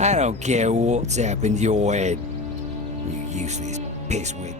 I don't care what's happened to your head, you useless pisswit.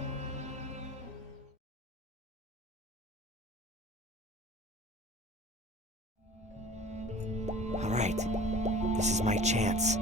Alright, this is my chance.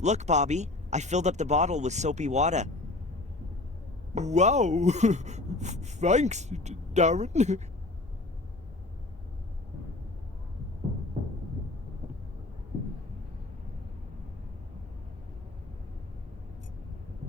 Look, Bobby, I filled up the bottle with soapy water. Wow. Thanks, Darren.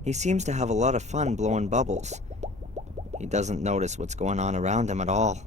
He seems to have a lot of fun blowing bubbles. He doesn't notice what's going on around him at all.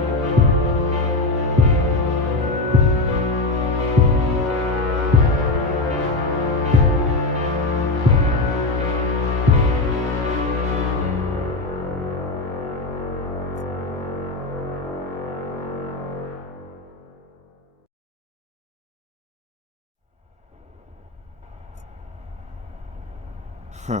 Huh.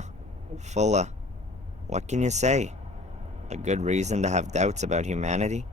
Fulla. What can you say? A good reason to have doubts about humanity?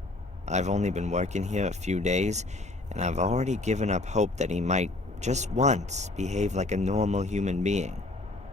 I've only been working here a few days, and I've already given up hope that he might, just once, behave like a normal human being.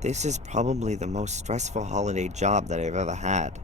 This is probably the most stressful holiday job that I've ever had.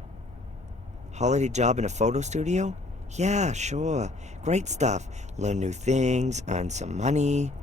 Holiday job in a photo studio? Yeah, sure. Great stuff. Learn new things, earn some money.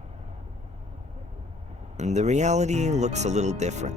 And the reality looks a little different.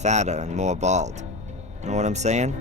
Fatter and more bald. Know what I'm saying?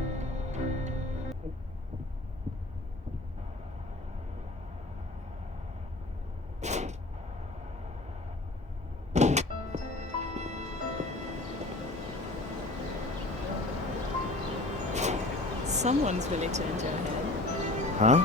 Someone's really turned your head. Huh?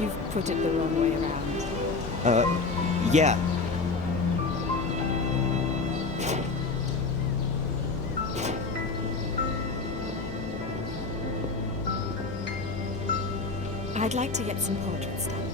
You've put it the wrong way around. Yeah. I'd like to get some portraits done.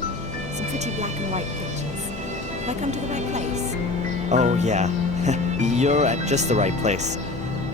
Some pretty black and white pictures. Have I come to the right place? Oh, yeah. You're at just the right place.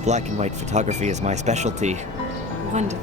Black and white photography is my specialty. Wonderful.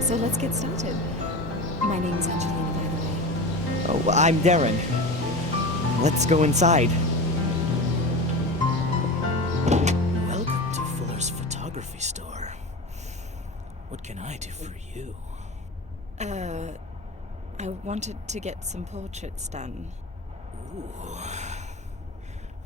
So let's get started. My name's Angelina, by the way. Oh, I'm Darren. Let's go inside. Welcome to Fuller's photography store. What can I do for you? I wanted to get some portraits done. Ooh,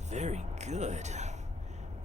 very good.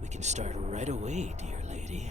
We can start right away, dear lady.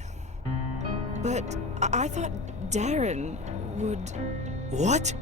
But I thought Darren would... What?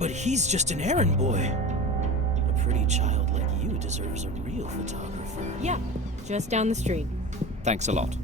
But he's just an errand boy. A pretty child like you deserves a real photographer. Yeah, just down the street. Thanks a lot.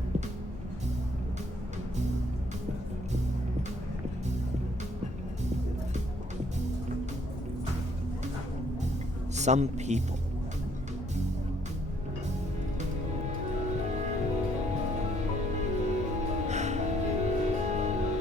Some people.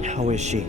How is she?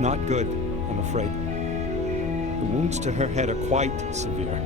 Not good, I'm afraid. The wounds to her head are quite severe.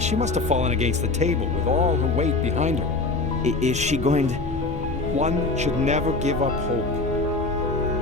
She must have fallen against the table with all her weight behind her. Is she going to... One should never give up hope.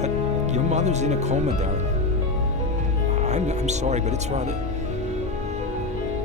But your mother's in a coma, Darren. I'm sorry, but it's rather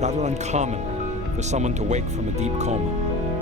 uncommon for someone to wake from a deep coma.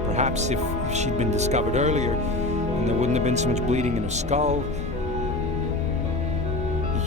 Perhaps if she'd been discovered earlier, and there wouldn't have been so much bleeding in her skull.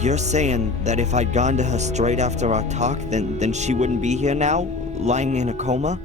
You're saying that if I'd gone to her straight after our talk, then she wouldn't be here now, lying in a coma?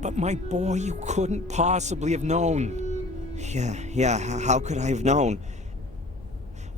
But my boy, you couldn't possibly have known. Yeah, how could I have known?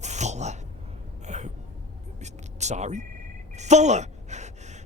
Fuller. Sorry? Fuller!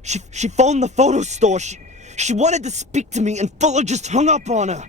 She phoned the photo store. She wanted to speak to me, and Fuller just hung up on her.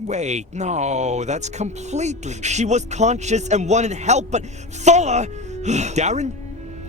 Wait, no, that's completely... She was conscious and wanted help, but Fuller... Darren,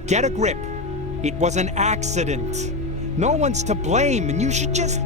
get a grip. It was an accident. No one's to blame, and you should just...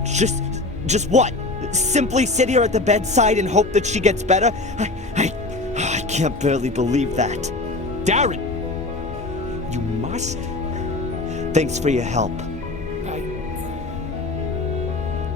Just what? Simply sit here at the bedside and hope that she gets better? I can't barely believe that. Darren! You must... Thanks for your help.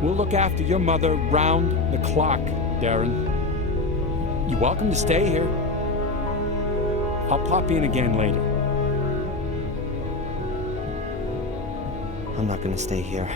We'll look after your mother round the clock, Darren. You're welcome to stay here. I'll pop in again later. I'm not gonna stay here.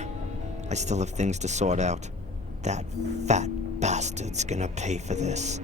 I still have things to sort out. That fat bastard's gonna pay for this.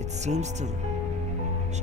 It seems to...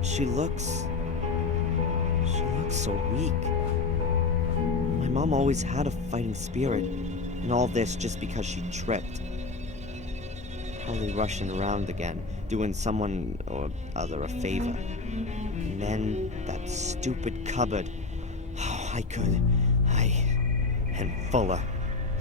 She looks so weak. My mom always had a fighting spirit, and all this just because she tripped. Probably rushing around again, doing someone or other a favor. And then that stupid cupboard. Oh, and Fuller.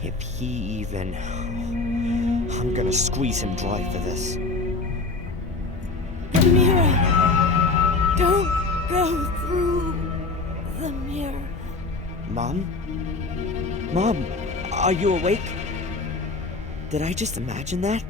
If he even... I'm gonna squeeze him dry for this. The mirror! Don't go through the mirror. Mom? Mom, are you awake? Did I just imagine that?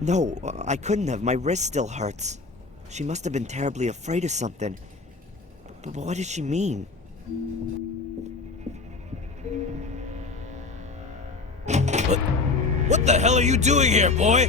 No, I couldn't have. My wrist still hurts. She must have been terribly afraid of something. But what did she mean? What the hell are you doing here, boy?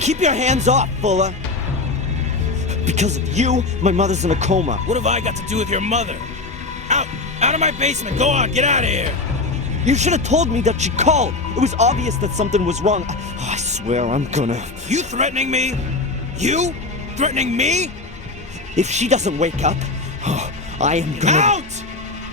Keep your hands off, Fuller! Because of you, my mother's in a coma. What have I got to do with your mother? Out of my basement. Go on, get out of here. You should have told me that she called. It was obvious that something was wrong. I swear I'm gonna... You threatening me? You? Threatening me? If she doesn't wake up, I am gonna... Out!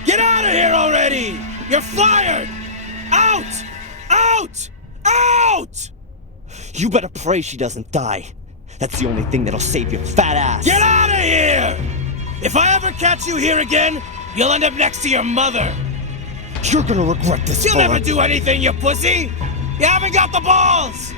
Get out of here already! You're fired! Out! Out! Out! You better pray she doesn't die. That's the only thing that'll save your fat ass. Get out of here! If I ever catch you here again, you'll end up next to your mother. You're gonna regret this, You'll Fuller. never do anything, you pussy! You haven't got the balls!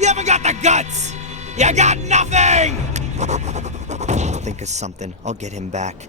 You haven't got the guts! You got nothing! I'll think of something. I'll get him back.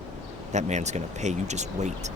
That man's gonna pay, you just wait.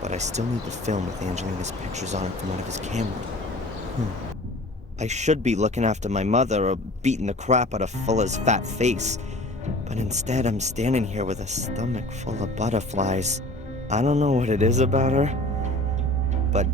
But I still need the film with Angelina's pictures on it from one of his cameras. I should be looking after my mother or beating the crap out of Fuller's fat face. But instead, I'm standing here with a stomach full of butterflies. I don't know what it is about her, but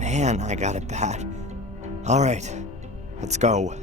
man, I got it bad. Alright, let's go.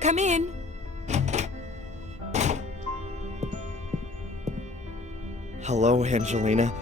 Come in. Hello, Angelina.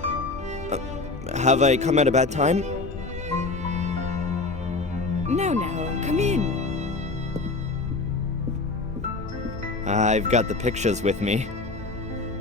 Have I come at a bad time? No, come in. I've got the pictures with me.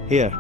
Here.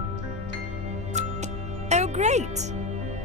Oh, great.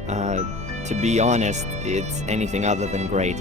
To be honest, it's anything other than great.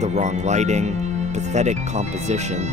The wrong lighting, pathetic composition.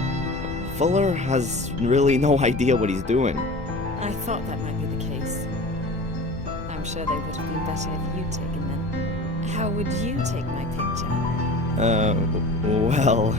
Fuller has really no idea what he's doing. I thought that might be the case. I'm sure they would have been better if you'd taken them. How would you take my picture? Well,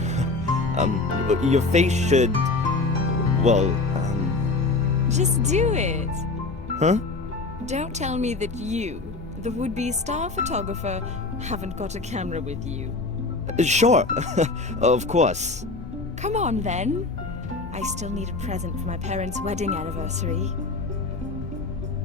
your face should... Well, Just do it. Huh? Don't tell me that you, the would-be star photographer, haven't got a camera with you. Sure. Of course. Come on, then. I still need a present for my parents' wedding anniversary.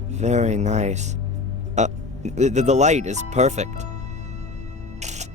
Very nice. The light is perfect.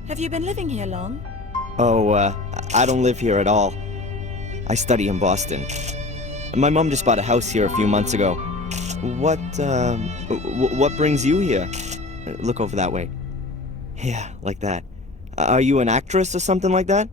Have you been living here long? Oh, I don't live here at all. I study in Boston. My mom just bought a house here a few months ago. What brings you here? Look over that way. Yeah, like that. Are you an actress or something like that?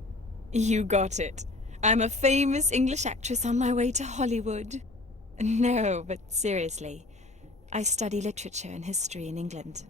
You got it. I'm a famous English actress on my way to Hollywood. No, but seriously. I study literature and history in England.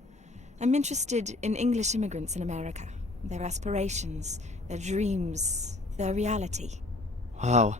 I'm interested in English immigrants in America. Their aspirations, their dreams, their reality. Wow,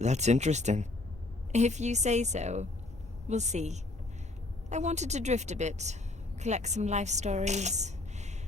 that's interesting. If you say so, we'll see. I wanted to drift a bit, collect some life stories.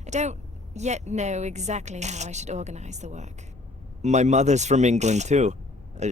I don't yet know exactly how I should organize the work. My mother's from England, too.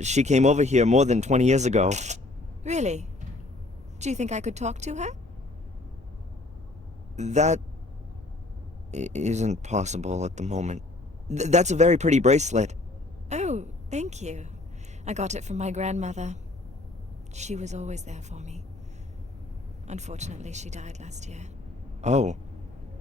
She came over here more than 20 years ago. Really? Do you think I could talk to her? That isn't possible at the moment. That's a very pretty bracelet. Oh, thank you. I got it from my grandmother. She was always there for me. Unfortunately, she died last year. Oh,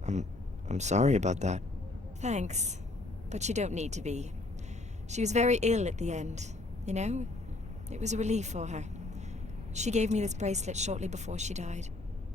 I'm sorry about that. Thanks, but you don't need to be. She was very ill at the end, you know? It was a relief for her. She gave me this bracelet shortly before she died.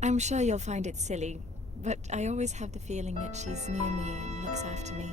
I'm sure you'll find it silly, but I always have the feeling that she's near me and looks after me.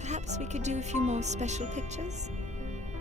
Perhaps we could do a few more special pictures?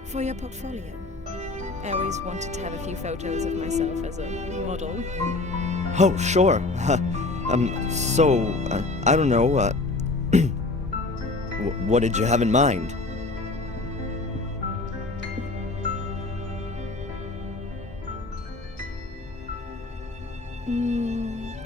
For your portfolio. I always wanted to have a few photos of myself as a model. Oh, sure. I don't know, what did you have in mind?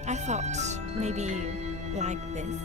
I thought maybe like this.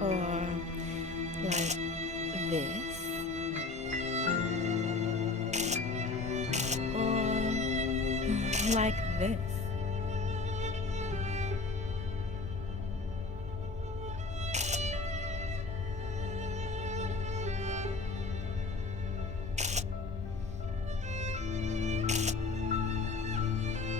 Or like this. Or like this.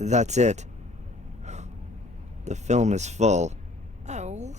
That's it. The film is full. Oh,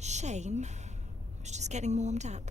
shame. I was just getting warmed up.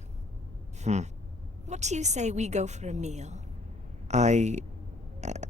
What do you say we go for a meal?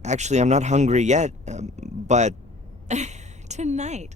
Actually, I'm not hungry yet, but... Tonight.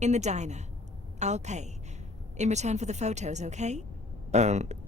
In the diner. I'll pay. In return for the photos, okay?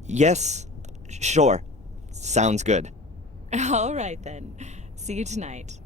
Yes. Sure. Sounds good. All right, then. See you tonight.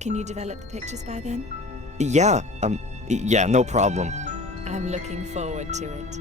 Can you develop the pictures by then? Yeah, no problem. I'm looking forward to it.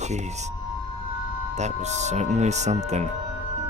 Jeez. That was certainly something.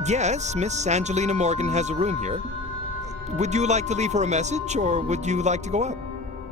Yes, Miss Angelina Morgan has a room here. Would you like to leave her a message, or would you like to go up?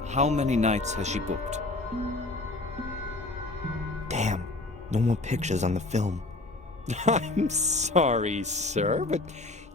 How many nights has she booked? Damn, no more pictures on the film. I'm sorry, sir, but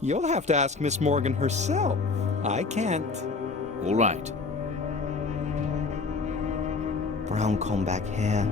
you'll have to ask Miss Morgan herself. I can't. All right. Brown comb-back hair,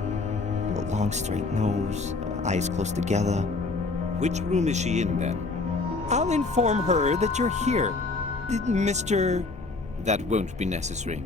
a long straight nose, eyes close together. Which room is she in then? I'll inform her that you're here. Mr. That won't be necessary.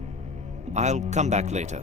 I'll come back later.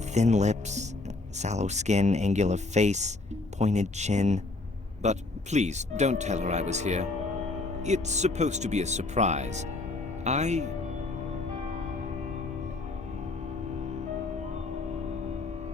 Thin lips, sallow skin, angular face, pointed chin. But please, don't tell her I was here. It's supposed to be a surprise.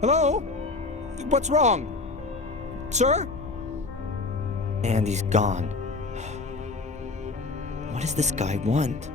Hello? What's wrong? Sir? And he's gone. What does this guy want?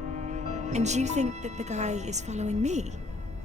And you think that the guy is following me?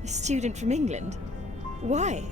A student from England? Why?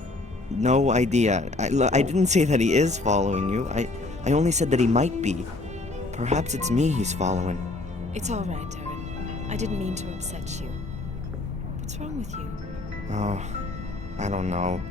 No idea. I didn't say that he is following you. I only said that he might be. Perhaps it's me he's following. It's all right, Darren. I didn't mean to upset you. But What's wrong with you? Oh, I don't know.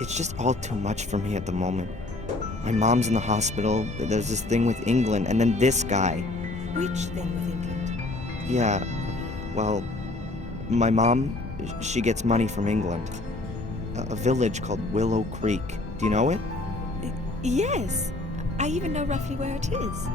It's just all too much for me at the moment. My mom's in the hospital, there's this thing with England, and then this guy. Which thing with England? Yeah, well, my mom, she gets money from England. A village called Willow Creek. Do you know it? Yes. I even know roughly where it is.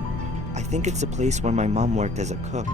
I think it's a place where my mom worked as a cook.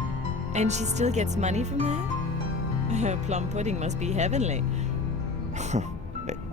And she still gets money from there? Her plum pudding must be heavenly.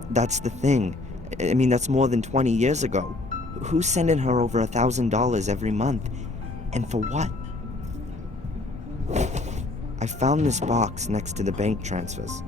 That's the thing. I mean, that's more than 20 years ago. Who's sending her over $1,000 every month? And for what? I found this box next to the bank transfers.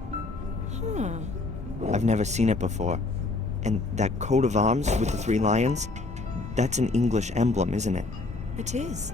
Huh. I've never seen it before. And that coat of arms with the 3 lions, that's an English emblem, isn't it? It is.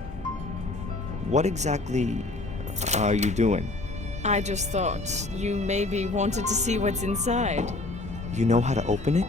What exactly are you doing? I just thought you maybe wanted to see what's inside. You know how to open it?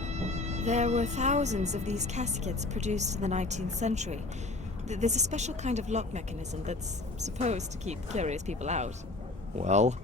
There were thousands of these caskets produced in the 19th century. There's a special kind of lock mechanism that's supposed to keep curious people out. Well,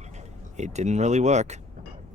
it didn't really work.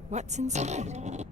What's inside?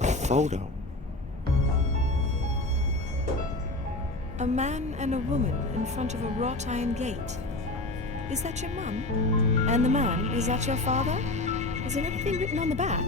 A photo. A man and a woman in front of a wrought iron gate. Is that your mum? And the man, is that your father? Is there anything written on the back?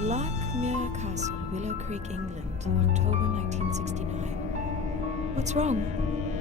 Blackmere Castle, Willow Creek, England, October 1969. What's wrong?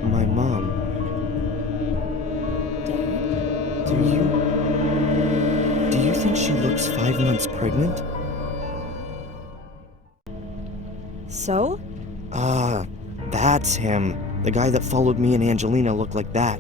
My mom. Darren? Do you think she looks 5 months pregnant? So? Ah, that's him. The guy that followed me and Angelina looked like that.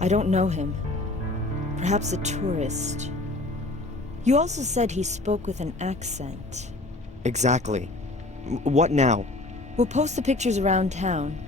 I don't know him. Perhaps a tourist. You also said he spoke with an accent. Exactly. What now? We'll post the pictures around town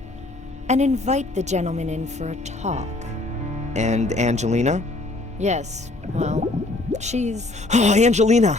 and invite the gentleman in for a talk. And Angelina? Yes, well, she's... Oh, Angelina!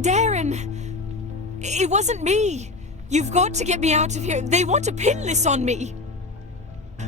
Darren! It wasn't me! You've got to get me out of here. They want to pin this on me.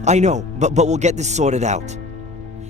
I know, but we'll get this sorted out.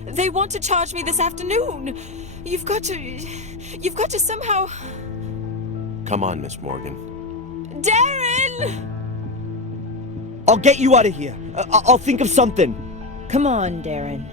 They want to charge me this afternoon. You've got to somehow... Come on, Miss Morgan. Darren! I'll get you out of here. I'll think of something. Come on, Darren.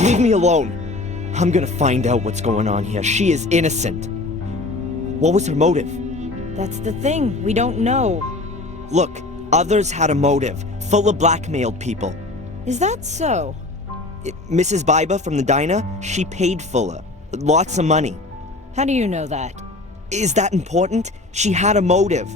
Leave me alone. I'm gonna find out what's going on here. She is innocent. What was her motive? That's the thing. We don't know. Look, others had a motive. Fuller blackmailed people. Is that so? Mrs. Biba from the diner, she paid Fuller. Lots of money. How do you know that? Is that important? She had a motive.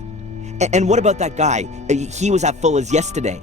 And what about that guy? He was at Fuller's yesterday.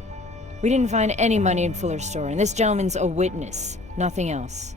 We didn't find any money in Fuller's store, and this gentleman's a witness. Nothing else.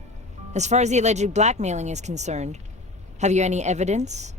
As far as the alleged blackmailing is concerned, have you any evidence?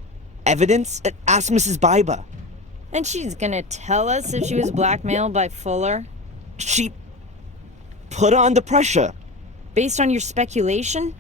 Evidence? Ask Mrs. Biba. And she's gonna tell us if she was blackmailed by Fuller? She put her under pressure. Based on your speculation?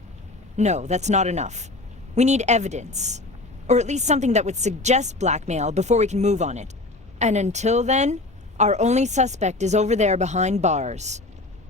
No, that's not enough. We need evidence. Or at least something that would suggest blackmail before we can move on it. And until then, our only suspect is over there behind bars.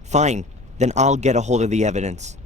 Fine, then I'll get a hold of the evidence.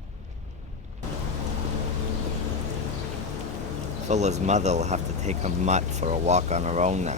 Fuller's mother will have to take her mutt for a walk on her own now.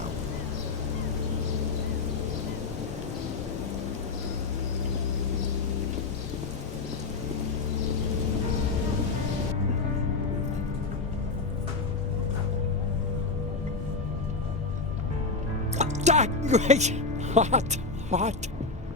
Hot.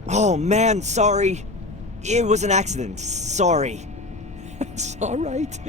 Oh man, sorry. It was an accident. Sorry. It's all right.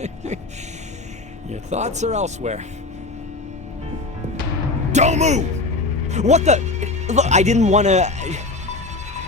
Your thoughts are elsewhere. Don't move! What the? Look, I didn't want to...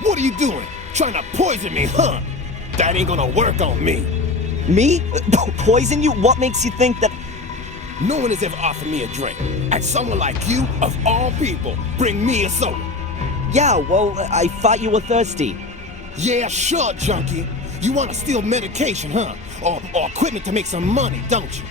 What are you doing? Trying to poison me, huh? That ain't gonna work on me. Me? Poison you? What makes you think that... No one has ever offered me a drink. And someone like you, of all people, bring me a soda. Yeah, well, I thought you were thirsty. Yeah, sure, junkie. You want to steal medication, huh? or equipment to make some money, don't you?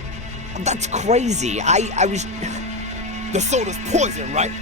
That's crazy. I was... The soda's poison, right?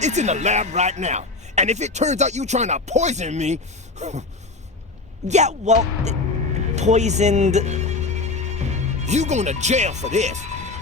It's in the lab right now. And if it turns out you trying to poison me, Yeah, well, poisoned... you going to jail for this.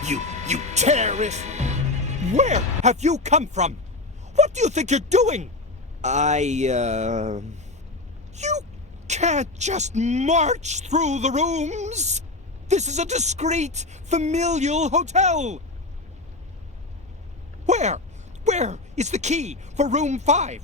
You terrorist. Where have you come from? What do you think you're doing? You You can't just march through the rooms. This is a discreet, familial hotel. Where is the key for room 5?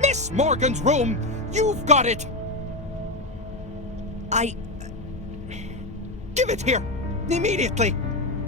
Miss Morgan's room. You've got it. Give it here, immediately.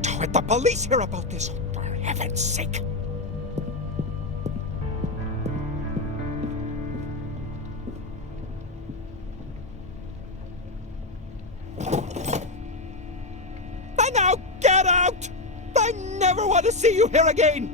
Don't let the police hear about this, for heaven's sake. And now get out! I never want to see you here again!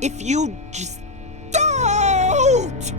If you just... Out!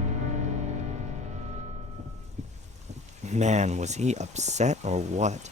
Man, was he upset or what?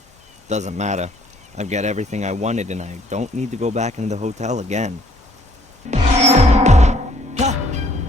Doesn't matter. I've got everything I wanted and I don't need to go back into the hotel again.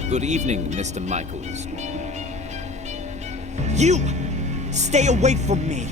Good evening, Mr. Michaels. You! Stay away from me!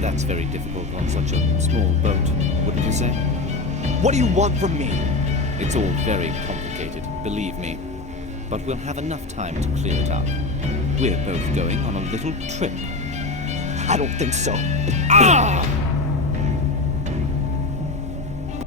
That's very difficult on such a small boat, wouldn't you say? What do you want from me? It's all very complicated, believe me. But we'll have enough time to clear it up. We're both going on a little trip. I don't think so. Ah!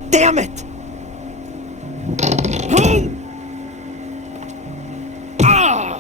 Damn it! Ah!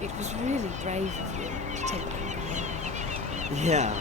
It was really brave of you to take that away. Yeah.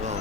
Well,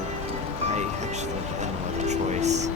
I actually had no other choice.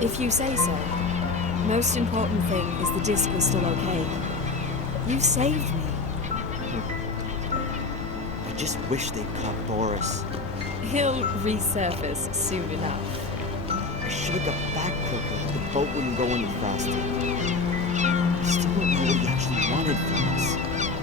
If you say so. Most important thing is the disc was still okay. You saved me. I just wish they'd caught Boris. He'll resurface soon enough. I should have got back quicker. The boat wouldn't go any faster. I still don't know what he actually wanted from us.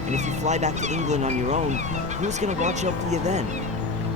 And if you fly back to England on your own, who's gonna watch out for you then?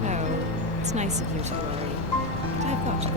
Oh, it's nice of you to worry. But I've got to go.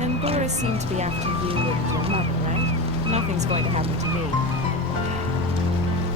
And Boris seemed to be after you and your mother, right? Nothing's going to happen to me.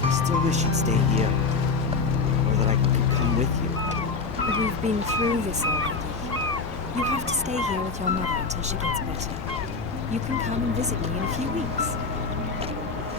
I still wish you'd stay here. Or that I could come with you. We've been through this already. You have to stay here with your mother until she gets better. You can come and visit me in a few weeks.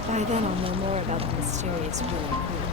By then I'll know more about the mysterious Willow Creek.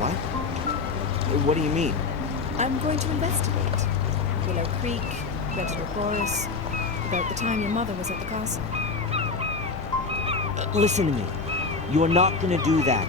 What? What do you mean? I'm going to investigate. Willow Creek, Reginald Boris, about the time your mother was at the castle. Listen to me. You are not gonna do that.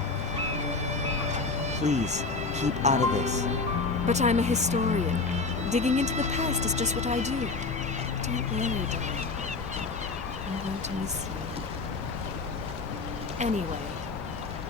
Please, keep out of this. But I'm a historian. Digging into the past is just what I do. Don't worry, darling. I'm going to miss you. Anyway,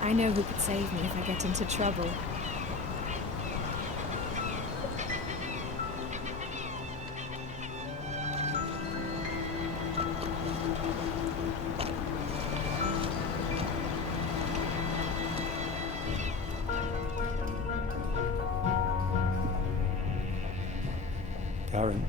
I know who could save me if I get into trouble. Darren,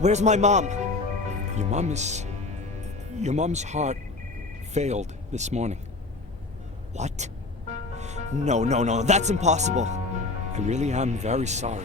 Where's my mom? your mom's heart failed this morning. What? No, that's impossible. I really am very sorry.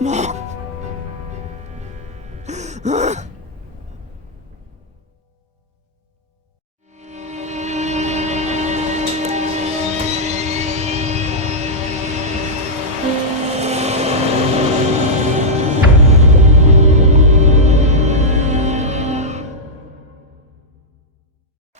Mom!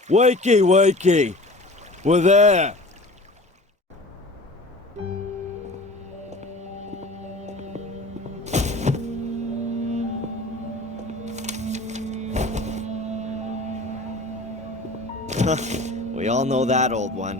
Wakey, wakey! We're there! We all know that old one.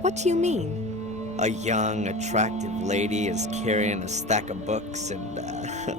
What do you mean? A young, attractive lady is carrying a stack of books and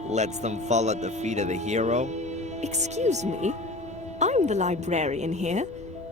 lets them fall at the feet of the hero? Excuse me? I'm the librarian here,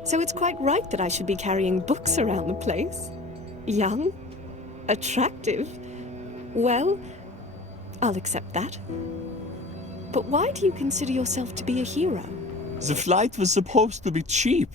so it's quite right that I should be carrying books around the place. Young? Attractive? Well, I'll accept that. But why do you consider yourself to be a hero? The flight was supposed to be cheap,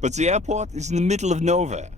but the airport is in the middle of nowhere.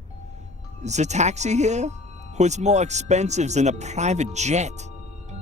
The taxi here was more expensive than a private jet.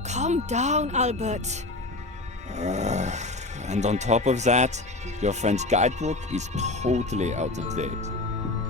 Calm down, Albert. And on top of that, your friend's guidebook is totally out of date.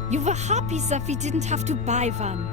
You were happy that we didn't have to buy one.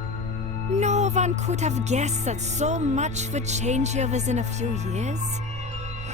No one could have guessed that so much would change here within a few years.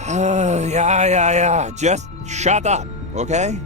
Yeah. Just shut up, okay?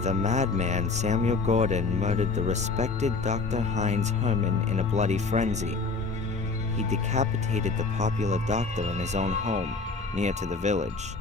The madman Samuel Gordon murdered the respected Dr. Heinz Hermann in a bloody frenzy. He decapitated the popular doctor in his own home, near to the village.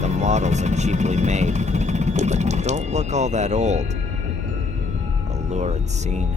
The models are cheaply made, but don't look all that old. A lurid scene.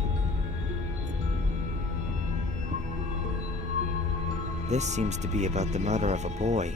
This seems to be about the murder of a boy.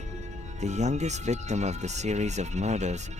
The youngest victim of the series of murders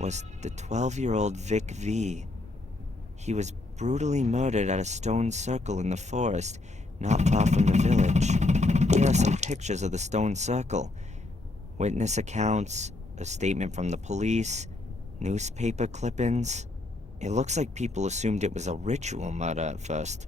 was the 12-year-old Vic V. He was brutally murdered at a stone circle in the forest, not far from the village. Here are some pictures of the stone circle. Witness accounts, a statement from the police, newspaper clippings. It looks like people assumed it was a ritual murder at first.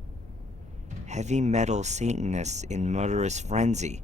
Heavy metal Satanists in murderous frenzy.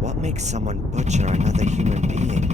What makes someone butcher another human being?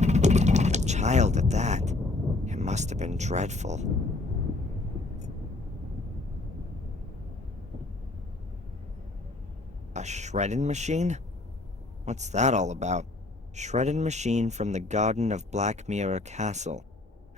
A child at that. It must have been dreadful. A shredding machine? What's that all about? Shredding machine from the garden of Black Mirror Castle.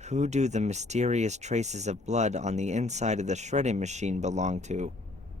Who do the mysterious traces of blood on the inside of the shredding machine belong to?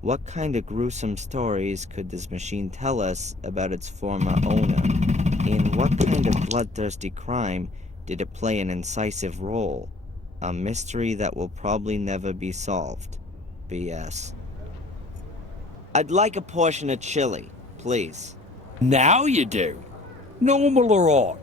What kind of gruesome stories could this machine tell us about its former owner? In what kind of bloodthirsty crime did it play an incisive role? A mystery that will probably never be solved. BS. I'd like a portion of chili, please. Now you do. Normal or odd?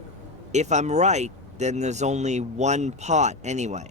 If I'm right, then there's only one pot anyway.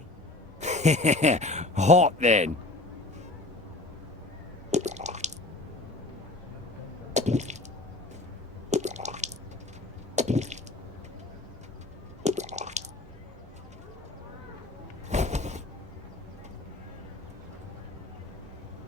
Hot then.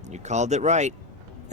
You called it right.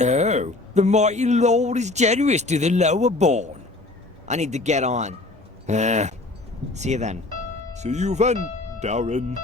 Oh, the mighty Lord is generous to the lower born. I need to get on. See you then. See you then, Darren.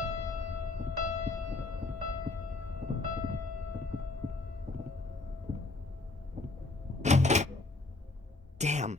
Damn,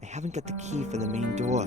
I haven't got the key for the main door.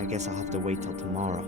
I guess I'll have to wait till tomorrow.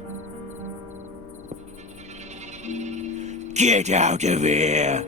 Get out of here!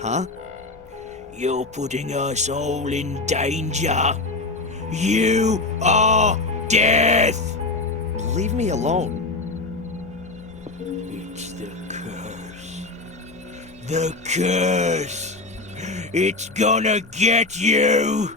Huh? You're putting us all in danger. You are death! Leave me alone. It's the curse. The curse! It's gonna get you!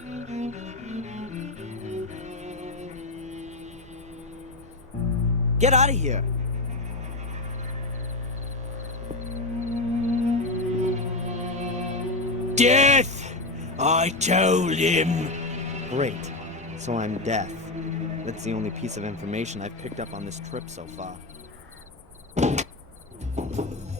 Get out of here. Death! I told him. Great. So I'm deaf. That's the only piece of information I've picked up on this trip so far.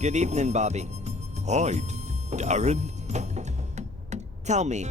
Good evening, Bobby. Hi, Darren. Tell me,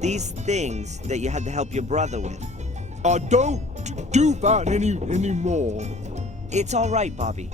these things that you had to help your brother with. I don't do that anymore. It's all right, Bobby.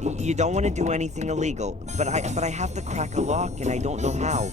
You don't want to do anything illegal, but I have to crack a lock and I don't know how.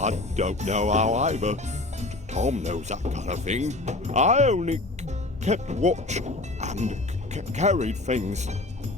I don't know how either. Tom knows that kind of thing. I only kept watch and carried things.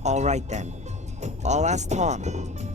All right then. I'll ask Tom.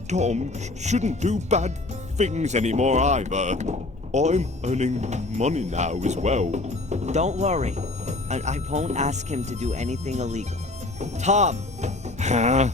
Tom shouldn't do bad things anymore either. I'm earning money now as well. Don't worry. I won't ask him to do anything illegal. Tom! Huh?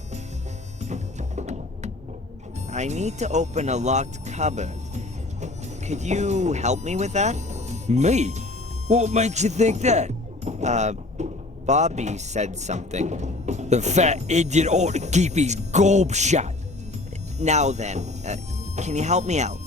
I need to open a locked cupboard. Could you help me with that? Me? What makes you think that? Bobby said something. The fat idiot ought to keep his gob shut. Now then, can you help me out?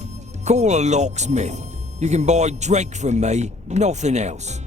Call a locksmith. You can buy drink from me, nothing else.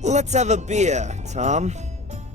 Let's have a beer, Tom.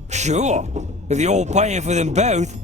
Sure, if you're paying for them both.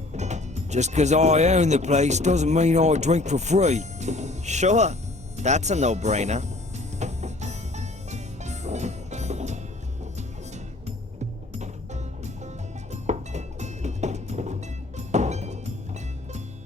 Just 'cause I own the place doesn't mean I drink for free. Sure, that's a no-brainer.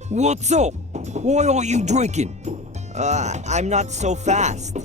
What's up? Why aren't you drinking? I'm not so fast.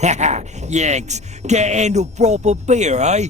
Haha, Yanks, can't handle proper beer, eh?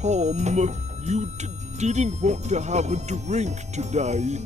Tom, you didn't want to have a drink today.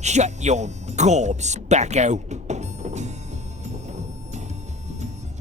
Shut your gob, spacko.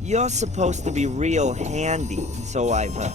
You're supposed to be real handy, so I've heard.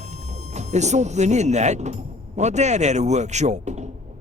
There's something in that. My dad had a workshop.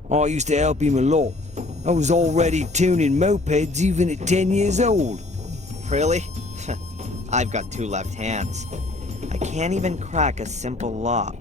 I used to help him a lot. I was already tuning mopeds even at 10 years old. Really? I've got 2 left hands. I can't even crack a simple lock.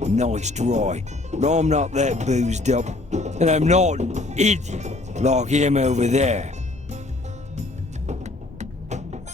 Nice try. But I'm not that boozed up. And I'm not an idiot like him over there.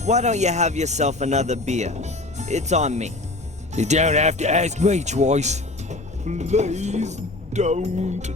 Why don't you have yourself another beer? It's on me. You don't have to ask me twice. Please don't.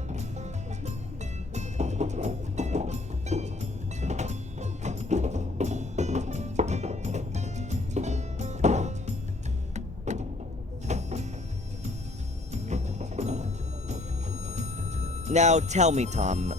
Now tell me, Tom,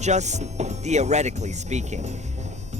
just theoretically speaking,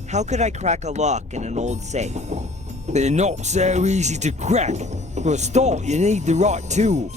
how could I crack a lock in an old safe? They're not so easy to crack. For a start, you need the right tool.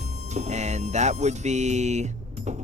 And that would be...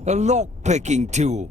A lock-picking tool.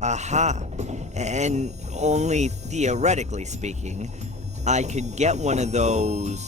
Aha. And only theoretically speaking, I could get one of those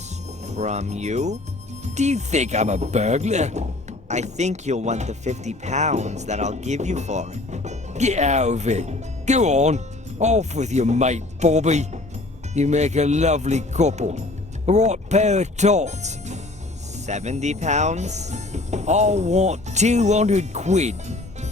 from you? Do you think I'm a burglar? I think you'll want the 50 pounds that I'll give you for it. Get out of it. Go on. Off with your mate, Bobby. You make a lovely couple. A right pair of tots. 70 pounds? I want 200 quid.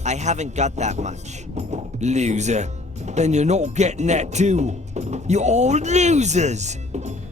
I haven't got that much. Loser. Then you're not getting that too. You're all losers.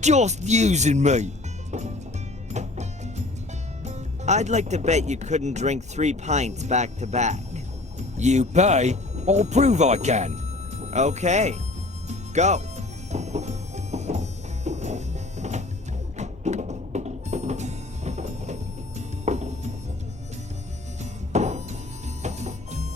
Just using me. I'd like to bet you couldn't drink 3 pints back to back. You pay, I'll prove I can. Okay. Go.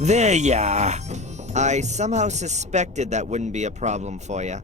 There you are. I somehow suspected that wouldn't be a problem for you.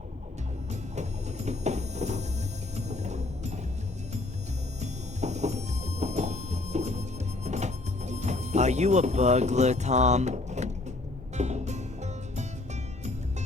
Are you a burglar, Tom?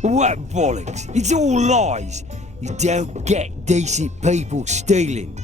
What bollocks? It's all lies. You don't get decent people stealing.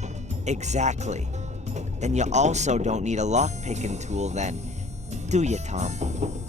Exactly. And you also don't need a lock-picking tool then, do you, Tom?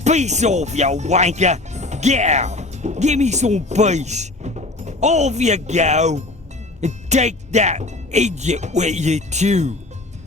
Peace off, you wanker! Get out! Give me some peace! Off you go! And take that idiot with you too!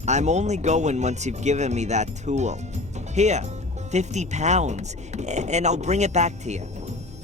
I'm only going once you've given me that tool. Here, 50 pounds, and I'll bring it back to you.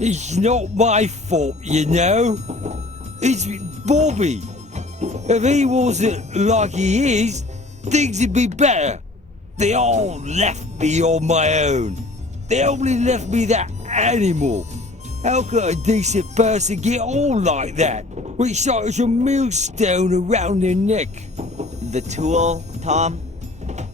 It's not my fault, you know. It's Bobby. If he wasn't like he is, things would be better. They all left me on my own. They only left me that animal. How could a decent person get on like that, with such a millstone around their neck? The tool, Tom?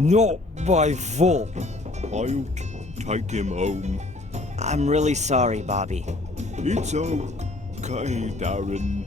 not my fault. I'll take him home. I'm really sorry, Bobby. It's okay, Darren.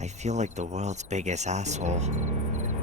I feel like the world's biggest asshole.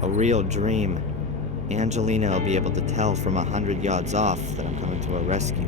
A real dream. Angelina will be able to tell from 100 yards off that I'm coming to her rescue.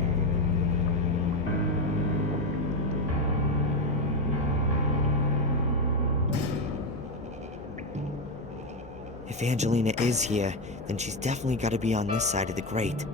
If Angelina is here, then she's definitely got to be on this side of the grate.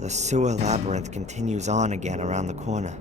The sewer labyrinth continues on again around the corner.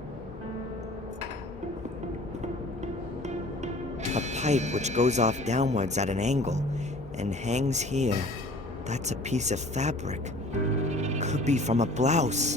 A pipe which goes off downwards at an angle and hangs here. That's a piece of fabric. Could be from a blouse.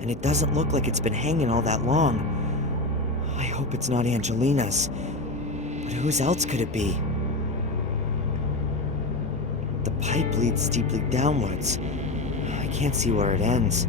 And it doesn't look like it's been hanging all that long. I hope it's not Angelina's. But whose else could it be? The pipe leads steeply downwards. I can't see where it ends.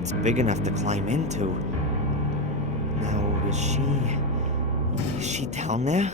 It's big enough to climb into. Now, is she down there?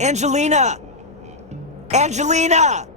Angelina! Angelina!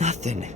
Nothing.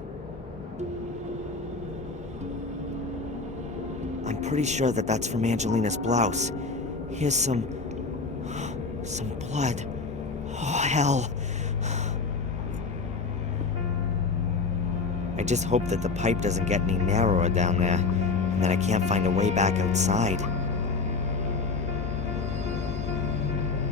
I'm pretty sure that that's from Angelina's blouse. Here's some blood. Oh, hell. I just hope that the pipe doesn't get any narrower down there, and that I can't find a way back outside.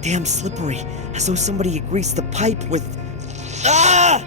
Damn slippery, as though somebody had greased the pipe with... Ah!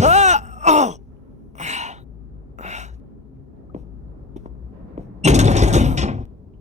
Ah! Oh!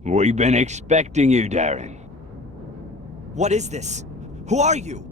We've been expecting you, Darren. What is this? Who are you?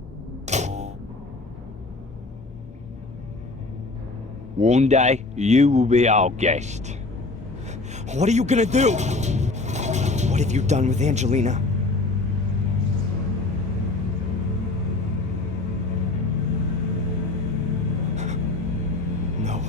One day, you will be our guest. What are you gonna do? What have you done with Angelina? No.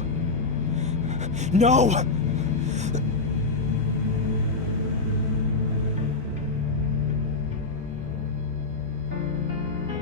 No!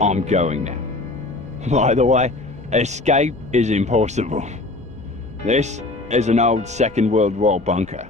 I'm going now. By the way, escape is impossible. This is an old Second World War bunker.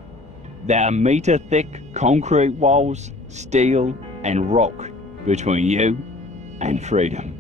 There are meter-thick concrete walls, steel, and rock between you and freedom.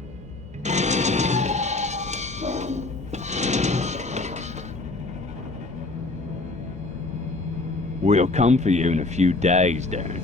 We'll come for you in a few days, Darren.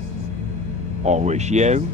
I wish you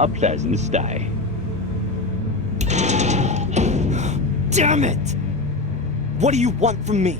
a pleasant stay. Damn it! What do you want from me?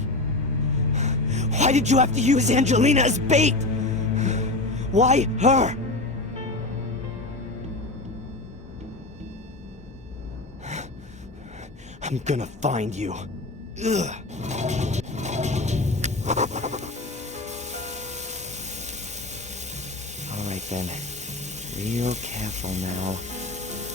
Why did you have to use Angelina as bait? Why her? I'm gonna find you. Ugh. All right then. Real careful now.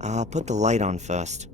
I'll put the light on first.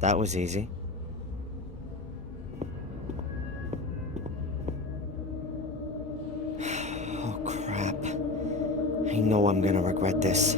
That was easy. Oh, crap. I know I'm gonna regret this.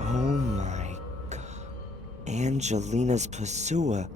Oh my god. Angelina's pursuer,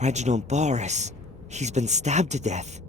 Reginald Boris. He's been stabbed to death.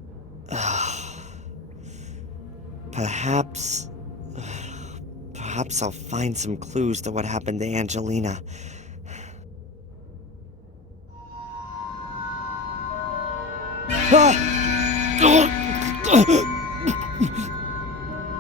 Perhaps I'll find some clues to what happened to Angelina.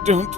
Don't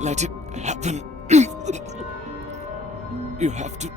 let it happen. You have to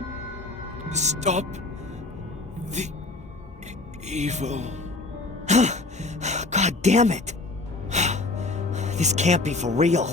stop the evil. God damn it! This can't be for real.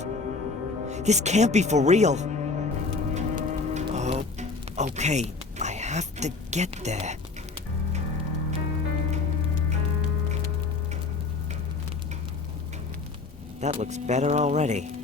This can't be for real. Oh, okay. I have to get there. That looks better already.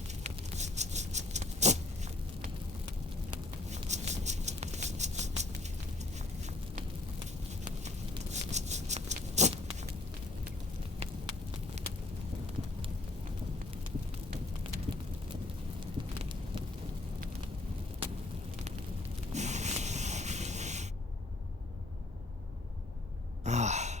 Ah,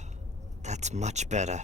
that's much better.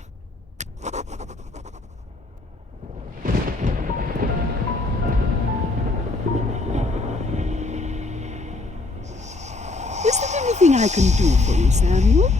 Is there anything I can do for you, Samuel?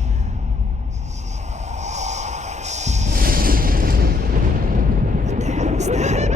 What the hell is that?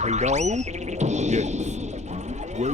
Hello? Yes. We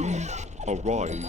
arrived.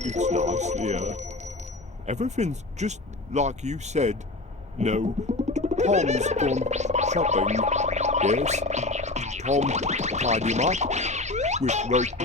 It's nice here. Everything's just like you said. No, Tom's gone shopping. Yes. Tom tied him up with rope. I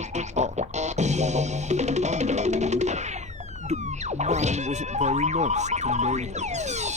know. The man wasn't very nice to me.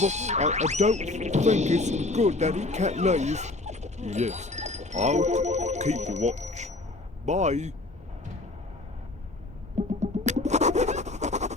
But I don't think it's good that he can't leave. Yes, I'll keep watch. Bye.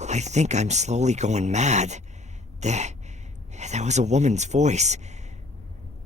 I think I'm slowly going mad. There was a woman's voice.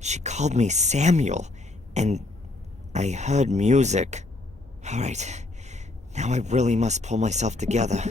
She called me Samuel, and I heard music. All right, now I really must pull myself together.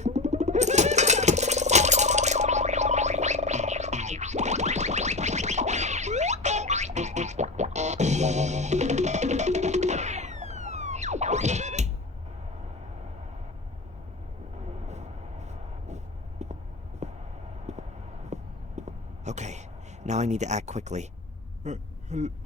Okay, now I need to act quickly.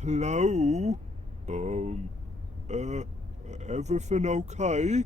Hello? Everything okay?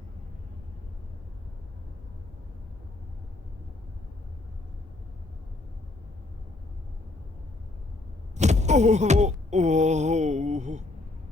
Oh.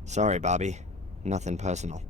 Sorry, Bobby. Nothing personal.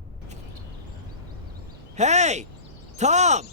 Hey! Tom!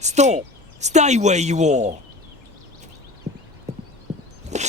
Stop! Stay where you are!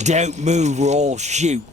Don't move or I'll shoot.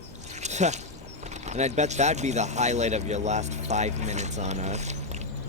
And I'd bet that'd be the highlight of your last 5 minutes on Earth.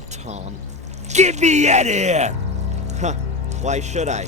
Tom. Get me out of here! Huh. Why should I?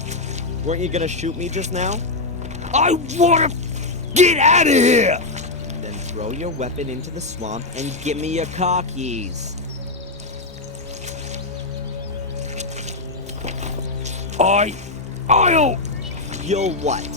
Weren't you gonna shoot me just now? I wanna get out of here! Then throw your weapon into the swamp and give me your car keys. I'll... You'll what?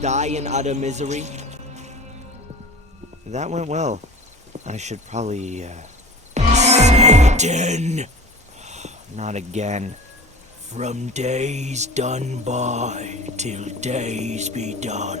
Die in utter misery? That went well. I should probably, Satan, not again. from days done by till days be done.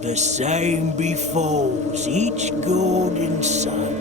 The same befalls each golden sun,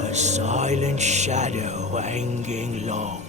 a silent shadow hanging long.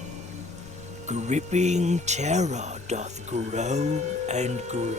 Gripping terror doth grow and grow,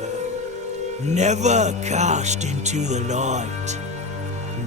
never cast into the light,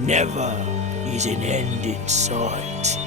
never is an end in sight.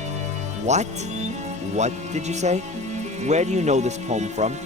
What? What did you say? Where do you know this poem from?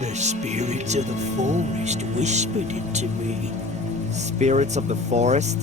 The spirits of the forest whispered it to me. Spirits of the forest?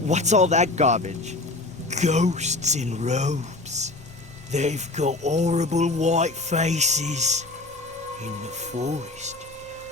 What's all that garbage? Ghosts in robes. They've got horrible white faces. In the forest,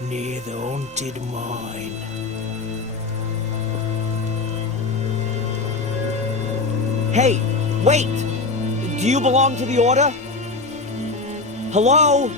near the haunted mine. Hey, wait! Do you belong to the Order? Hello?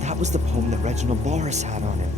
That was the poem that Reginald Boris had on it.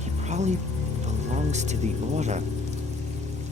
He probably belongs to the Order.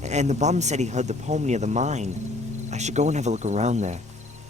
And the bum said he heard the poem near the mine. I should go and have a look around there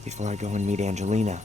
before I go and meet Angelina.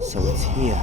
So it's here.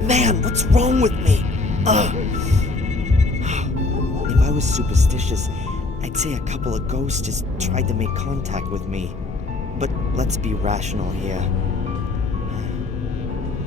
Man, what's wrong with me? If I was superstitious, I'd say a couple of ghosts just tried to make contact with me. But let's be rational here.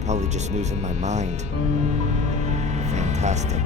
Probably just losing my mind. Fantastic.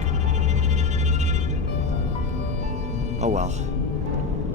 Oh well.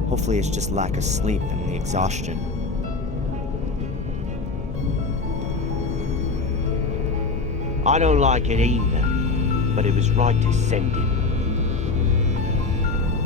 Hopefully it's just lack of sleep and the exhaustion. I don't like it either, but it was right to send him.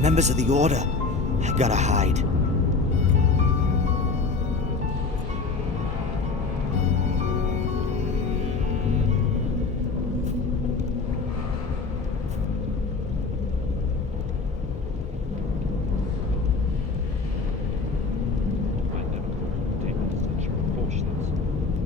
Members of the Order, I gotta hide.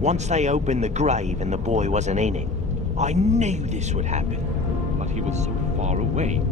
Once they opened the grave and the boy wasn't in it, I knew this would happen. But he was so far away.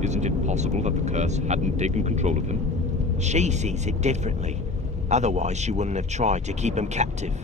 Isn't it possible that the curse hadn't taken control of him? She sees it differently. Otherwise, she wouldn't have tried to keep him captive.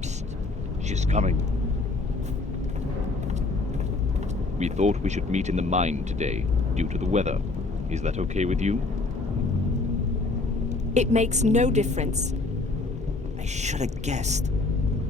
Psst. She's coming. We thought we should meet in the mine today, due to the weather. Is that okay with you? It makes no difference. I should have guessed.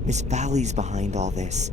Miss Valley's behind all this.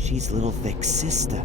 She's Little Vic's sister.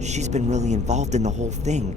She's been really involved in the whole thing.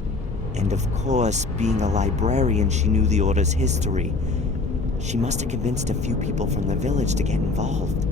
And of course, being a librarian, she knew the Order's history. She must have convinced a few people from the village to get involved.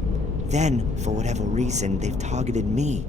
Then, for whatever reason, they've targeted me.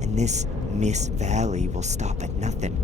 And this Miss Valley will stop at nothing.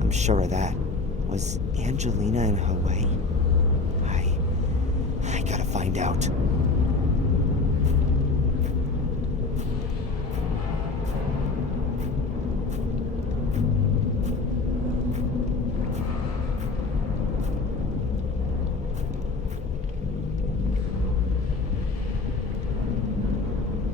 I'm sure of that. Was Angelina in her way? I gotta find out.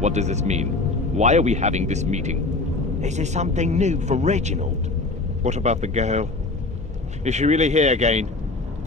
What does this mean? Why are we having this meeting? Is there something new from Reginald? What about the girl? Is she really here again?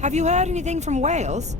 Have you heard anything from Wales?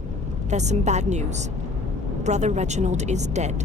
There's some bad news. Brother Reginald is dead.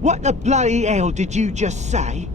What the bloody hell did you just say?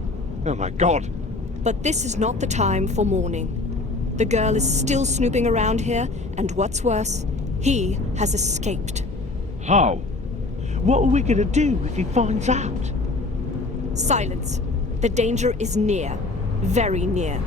Oh my god. But this is not the time for mourning. The girl is still snooping around here, and what's worse, he has escaped. How? What are we gonna do if he finds out? Silence. The danger is near. Very near.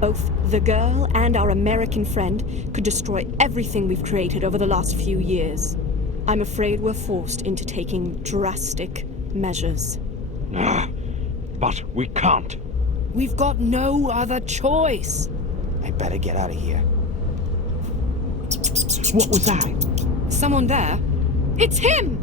Both the girl and our American friend could destroy everything we've created over the last few years. I'm afraid we're forced into taking drastic measures. But we can't. We've got no other choice. I better get out of here. What was that? Someone there? It's him!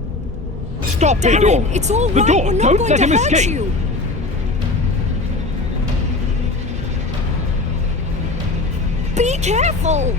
Stop Darren, the door! It's all The right. door! We're not Don't going let to him hurt escape! you. Be careful!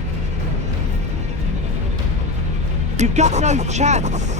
You've got no chance!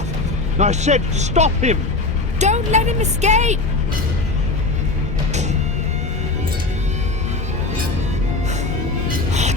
I said stop him! Don't let him escape!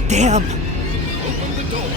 Damn! Open the door.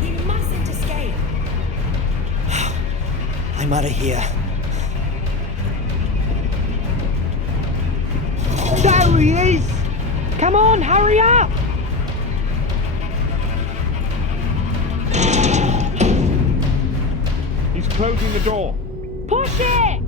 He mustn't escape. I'm out of here. There he is! Come on, hurry up! He's closing the door. Push it!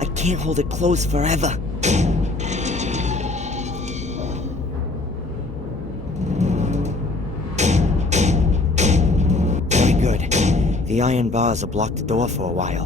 I can't hold it closed forever. The iron bars have blocked the door for a while.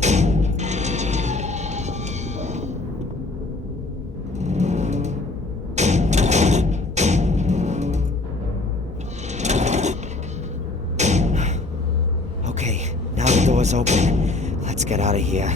Okay, now the door's open. Let's get out of here.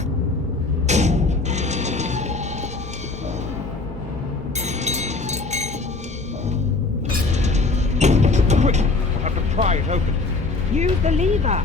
Quick! I have to pry it open. Use the lever.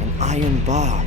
An iron bar.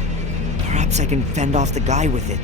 Perhaps I can fend off the guy with it.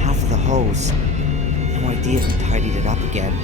Half of the hose. No idea who tidied it up again.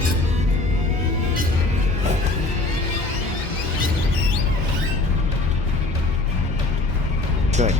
Good.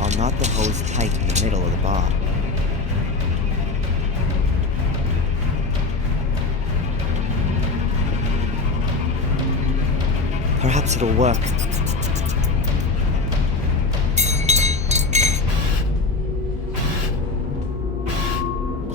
I'll knot the hose tight in the middle of the bar. Perhaps it'll work.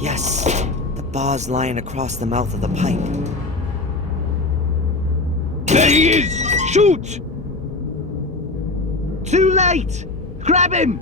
Yes! The bar's lying across the mouth of the pipe. There he is! Shoot! Too late! Grab him!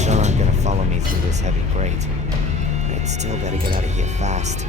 Sure aren't gonna follow me through this heavy grate. I'd still gotta get out of here fast.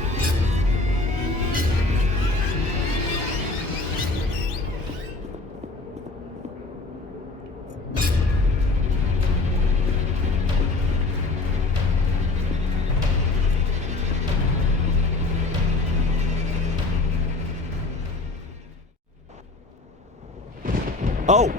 Oh,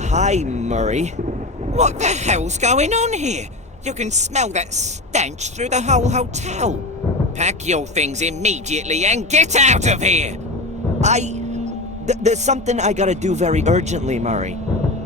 hi, Murray. What the hell's going on here? You can smell that stench through the whole hotel. Pack your things immediately and get out of here! There's something I gotta do very urgently, Murray.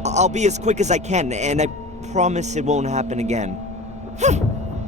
I'll be as quick as I can, and I promise it won't happen again.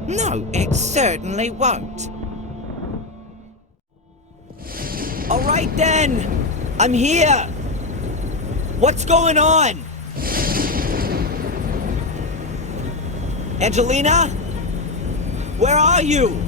No, it certainly won't. All right then! I'm here! What's going on? Angelina? Where are you?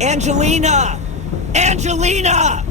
Angelina! Angelina!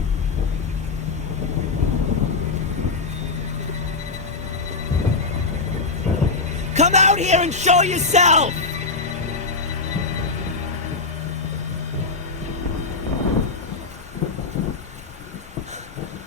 Come out here and show yourself!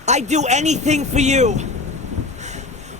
I'd do anything for you!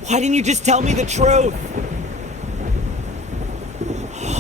Why didn't you just tell me the truth?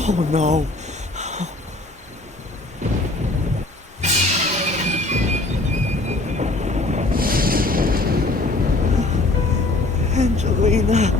Oh no. Angelina.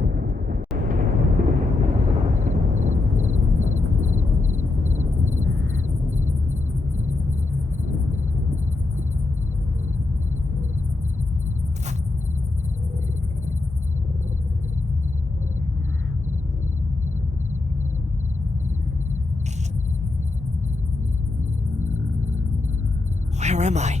Where am I?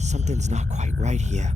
Something's not quite right here.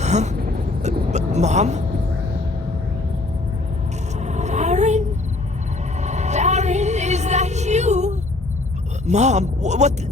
Huh? Mom? Darren? Darren, is that you? Mom, what the...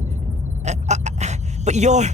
but you're...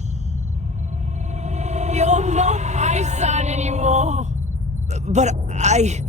You're not my son anymore. But I...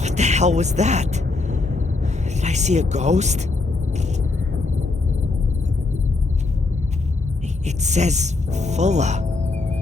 What the hell was that? Did I see a ghost? It says Fuller.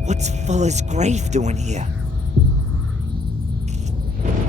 What's Fuller's grave doing here?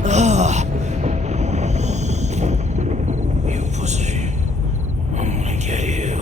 Ugh! You pussy. I'm gonna get you.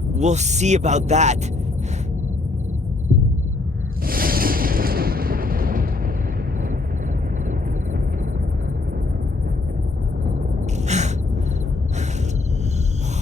We'll see about that.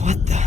What the?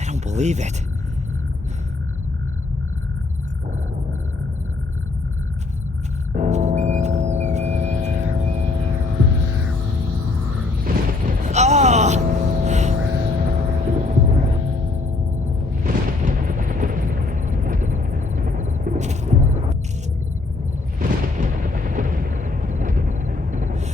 I don't believe it.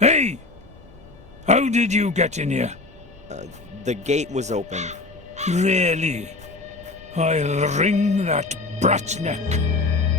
Hey! How did you get in here? The gate was open. Really? I'll wring that brat's neck.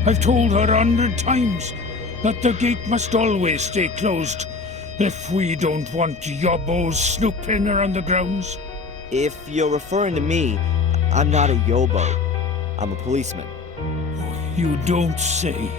I've told her 100 times that the gate must always stay closed if we don't want yobbos snooping around the grounds. If you're referring to me, I'm not a yobo. I'm a policeman. You don't say.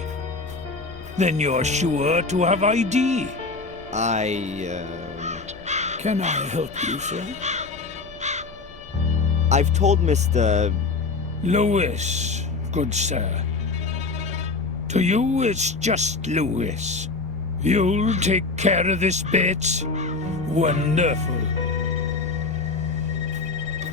Then you're sure to have ID. Can I help you, sir? I've told Mr. Lewis, good sir. To you, it's just Lewis. You'll take care of this bit? Wonderful.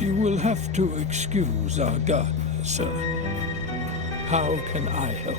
You will have to excuse our gardener, sir. How can I help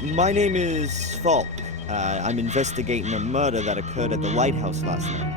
you? My name is Falk. I'm investigating a murder that occurred at the lighthouse last night.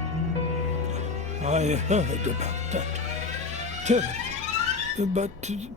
I heard about that.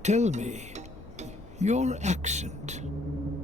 Tell me, your accent.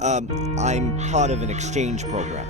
I'm part of an exchange program.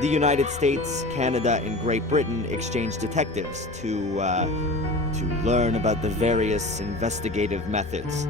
The United States, Canada, and Great Britain exchange detectives to learn about the various investigative methods.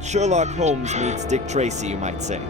Sherlock Holmes meets Dick Tracy, you might say.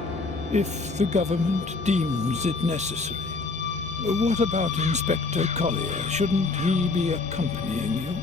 If the government deems it necessary. What about Inspector Collier? Shouldn't he be accompanying you?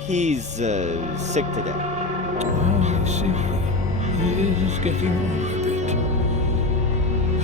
He's sick today. I see. He is getting on a bit.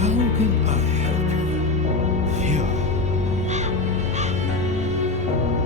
How can I help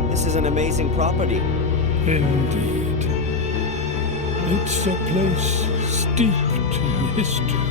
you? This is an amazing property. Indeed. It's a place steeped in history.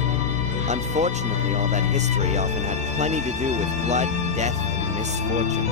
Unfortunately, all that history often had plenty to do with blood, death, and misfortune.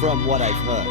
From what I've heard.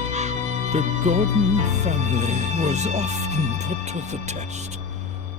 The Gordon family was often put to the test.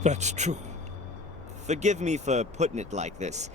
That's true. Forgive me for putting it like this,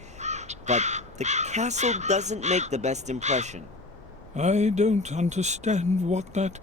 but the castle doesn't make the best impression. I don't understand what that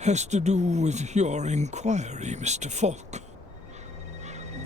has to do with your inquiry, Mr. Falk.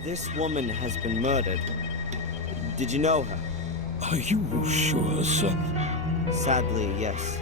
This woman has been murdered. Did you know her? Are you sure, sir? Sadly, yes.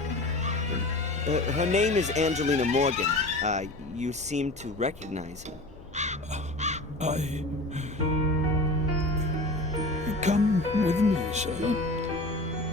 Her name is Angelina Morgan. You seem to recognize her. Come with me, sir.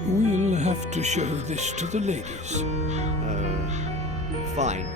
We'll have to show this to the ladies. Fine.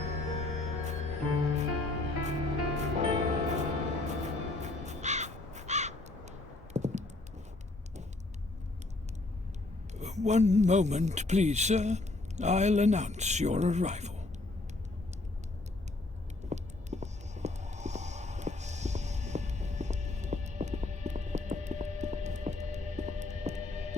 One moment, please, sir. I'll announce your arrival.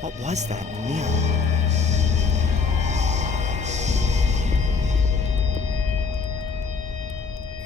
What was that in the mirror?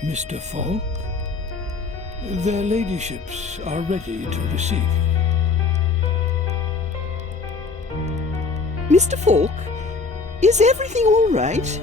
Mr. Falk, their ladyships are ready to receive you. Mr. Falk, is everything all right?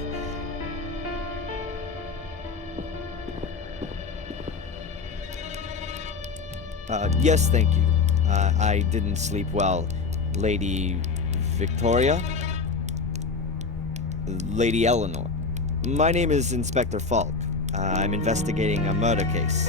Yes, thank you. I didn't sleep well. Lady Victoria? Lady Eleanor. My name is Inspector Falk. I'm investigating a murder case.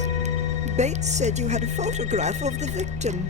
Bates said you had a photograph of the victim.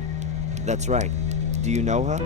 That's right. Do you know her?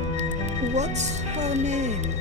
What's her name?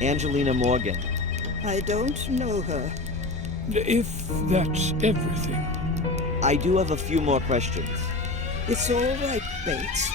Angelina Morgan. I don't know her. If that's everything. I do have a few more questions. It's all right, Bates.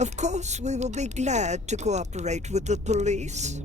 Of course, we will be glad to cooperate with the police.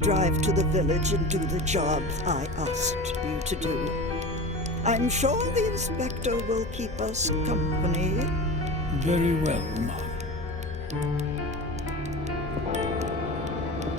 Drive to the village and do the job I asked you to do. I'm sure the inspector will keep us company. Very well, Mom.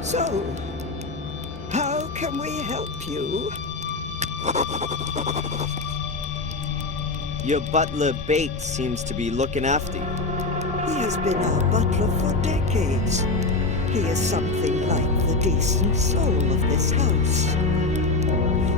So, how can we help you? Your butler Bates seems to be looking after you. He has been our butler for decades. He is something like the decent soul of this house.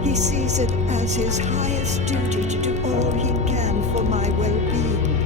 He sees it as his highest duty to do all he can for my well-being.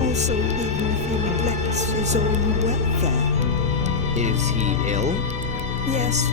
Also, even if he neglects his own welfare. Is he ill? Yes,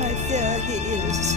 I fear he is.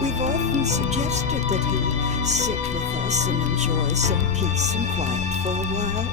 We've often suggested that he sit with us and enjoy some peace and quiet for a while.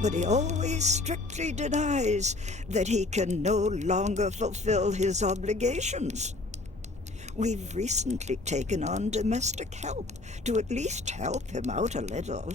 But he always strictly denies that he can no longer fulfill his obligations. We've recently taken on domestic help to at least help him out a little.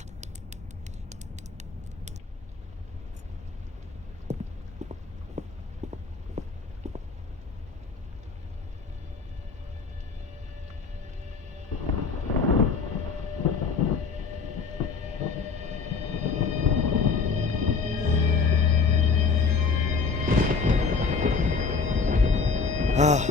Ah,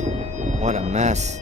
what a mess.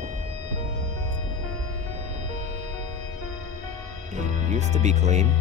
It used to be clean.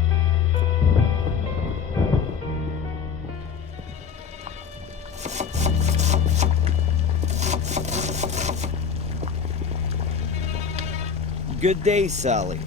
Good day, Sally.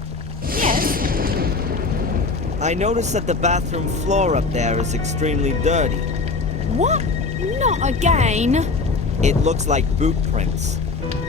Yes? I noticed that the bathroom floor up there is extremely dirty. What? Not again! It looks like boot prints.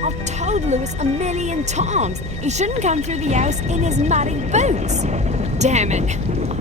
I've told Lewis a million times he shouldn't come through the house in his muddy boots. Damn it.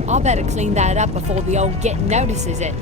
I better clean that up before the old git notices it.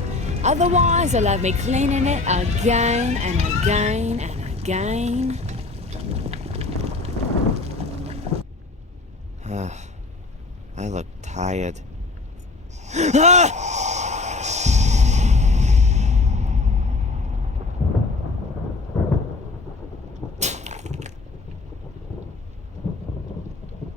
Otherwise, he'll have me cleaning it again and again and again. I look tired.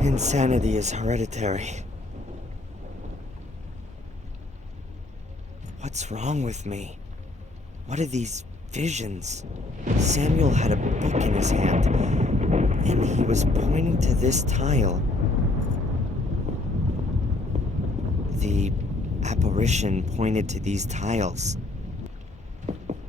Insanity is hereditary. What's wrong with me? What are these visions? Samuel had a book in his hand, and he was pointing to this tile. The apparition pointed to these tiles.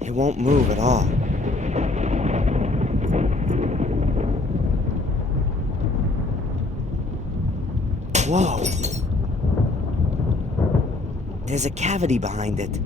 It won't move at all. Whoa! There's a cavity behind it.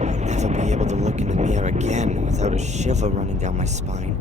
I'll never be able to look in the mirror again without a shiver running down my spine.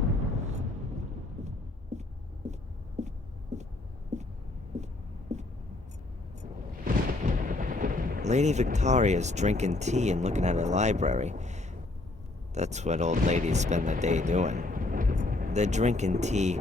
Lady Victoria's drinking tea and looking at her library. That's what old ladies spend the day doing. They're drinking tea.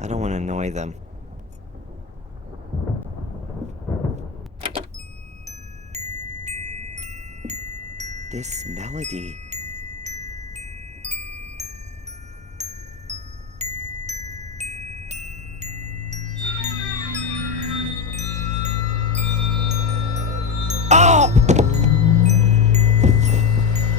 I don't want to annoy them. This melody.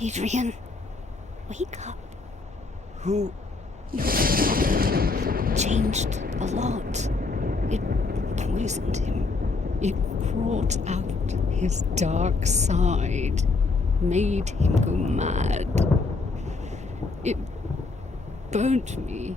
Adrian, wake up. Who? Your father changed a lot. It poisoned him. It brought out his dark side, made him go mad. It burnt me.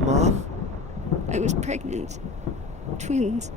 Mom? I was pregnant. Twins.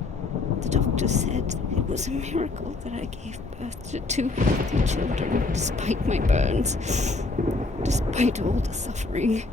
The doctor said it was a miracle that I gave birth to 2 healthy children, despite my burns, despite all the suffering.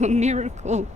A miracle.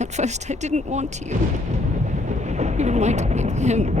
At first I didn't want you. You reminded me of him,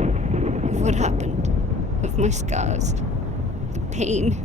of what happened, of my scars, the pain.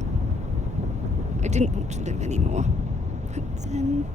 I didn't want to live anymore. But then,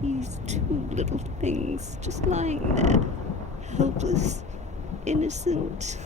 these 2 little things just lying there, helpless, innocent.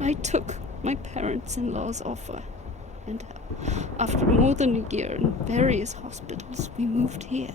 I took my parents-in-law's offer, and after more than a year in various hospitals, we moved here.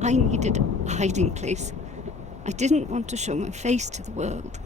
I needed a hiding place. I didn't want to show my face to the world.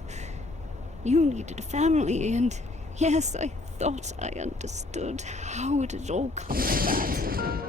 You needed a family, and yes, I thought I understood how it had all come to that.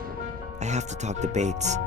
I have to talk to Bates.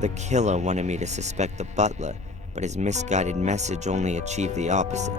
The killer wanted me to suspect the butler, but his misguided message only achieved the opposite.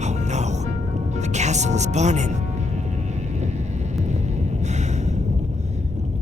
Oh no! The castle is burning!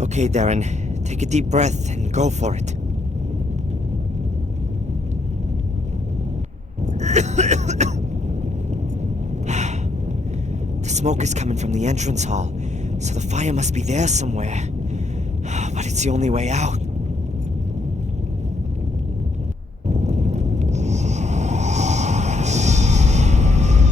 Okay, Darren, take a deep breath and go for it. The smoke is coming from the entrance hall, so the fire must be there somewhere. But it's the only way out.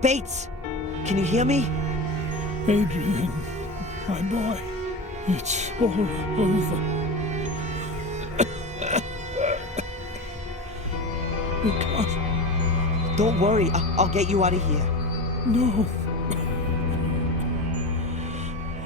Bates! Can you hear me? Adrian, my boy, it's all over. The castle. Don't worry, I'll get you out of here. No.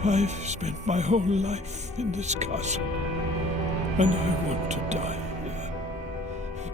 I've spent my whole life in this castle, and I want to die here.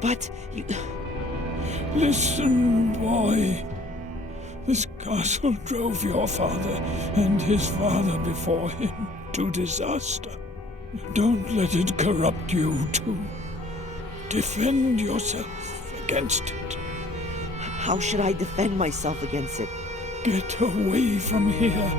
But you... Listen, boy. This castle drove your father and his father before him to disaster. Don't let it corrupt you too. Defend yourself against it. How should I defend myself against it? Get away from here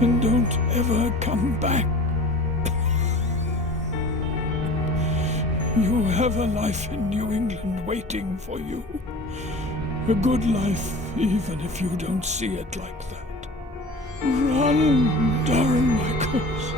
and don't ever come back. You have a life in New England waiting for you. A good life, even if you don't see it like that. Run, Darren Michaels.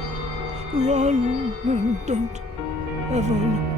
Run and don't ever look back.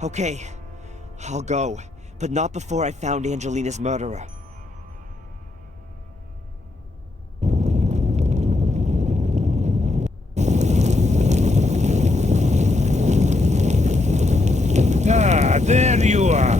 Okay, I'll go, but not before I found Angelina's murderer. Ah, there you are.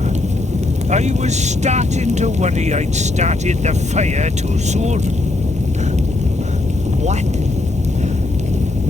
I was starting to worry I'd started the fire too soon. What?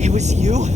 It was you?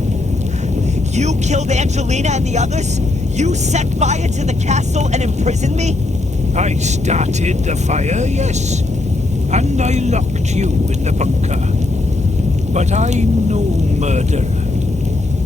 You killed Angelina and the others? You set fire to the castle and imprisoned me? I started the fire, yes. And I locked you in the bunker. But I'm no murderer.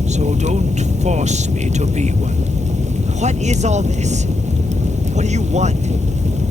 So don't force me to be one. What is all this? What do you want?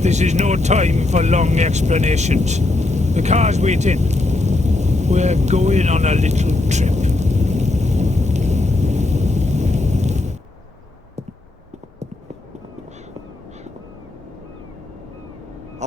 This is no time for long explanations. The car's waiting. We're going on a little trip.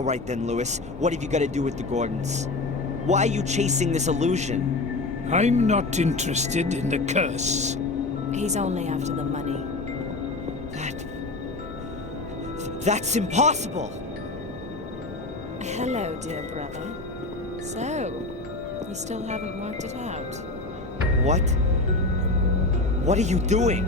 Alright then, Lewis. What have you got to do with the Gordons? Why are you chasing this illusion? I'm not interested in the curse. He's only after the money. That's impossible! Hello, dear brother. So, you still haven't worked it out? What? What are you doing?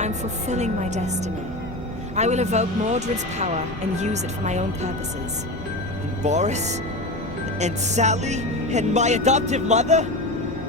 I'm fulfilling my destiny. I will evoke Mordred's power and use it for my own purposes. And Boris? And Sally? And my adoptive mother?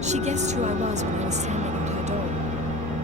She guessed who I was when I was standing at her door.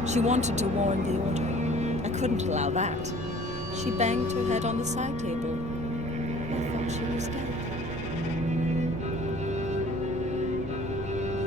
She wanted to warn the Order. I couldn't allow that. She banged her head on the side table. I thought she was dead.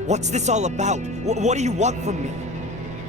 What's this all about? What do you want from me?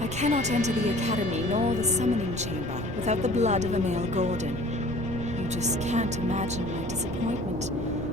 I cannot enter the Academy nor the Summoning Chamber without the blood of Emil Gordon. You just can't imagine my disappointment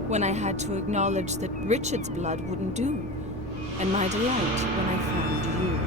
when I had to acknowledge that Richard's blood wouldn't do, and my delight when I found you.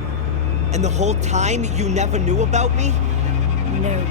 And the whole time you never knew about me? No.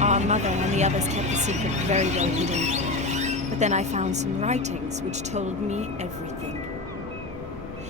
Our mother and the others kept the secret very well hidden. But then I found some writings which told me everything.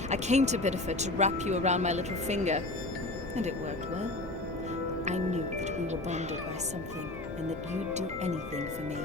I came to Biddeford to wrap you around my little finger, and it worked well. I knew that we were bonded by something, and that you'd do anything for me.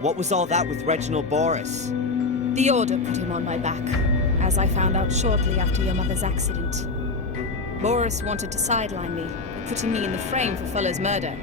What was all that with Reginald Boris? The Order put him on my back, as I found out shortly after your mother's accident. Boris wanted to sideline me, putting me in the frame for Fuller's murder.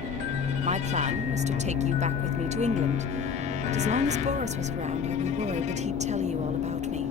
My plan was to take you back with me to England. But as long as Boris was around, I was worried that he'd tell you all about me.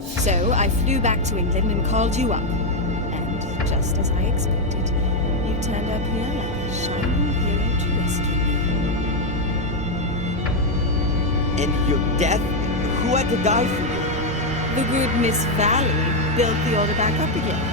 So I flew back to England and called you up. And just as I expected, you turned up here like a shining hero to rescue me. And your death? Who had to die for you? The good Miss Valley built the Order back up again,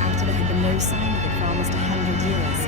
after there had been no sign of it for almost 100 years.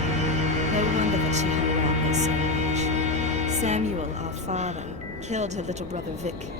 No wonder that she hung around here so much. Samuel, our father, killed her little brother Vic.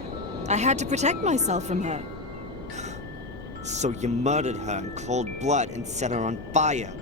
I had to protect myself from her. So you murdered her in cold blood and set her on fire.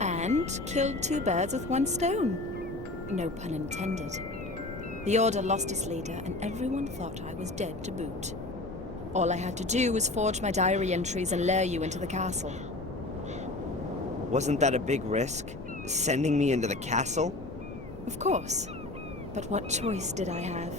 And killed two birds with one stone. No pun intended. The Order lost its leader, and everyone thought I was dead to boot. All I had to do was forge my diary entries and lure you into the castle. Wasn't that a big risk? Sending me into the castle? Of course. But what choice did I have?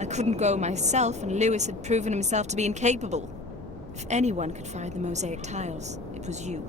I couldn't go myself, and Lewis had proven himself to be incapable. If anyone could find the mosaic tiles, it was you.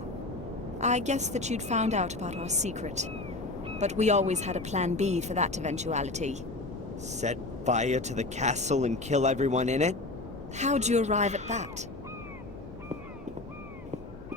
I guessed that you'd found out about our secret, but we always had a plan B for that eventuality. Set fire to the castle and kill everyone in it? How'd you arrive at that?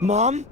Mom?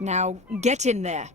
Now, get in there.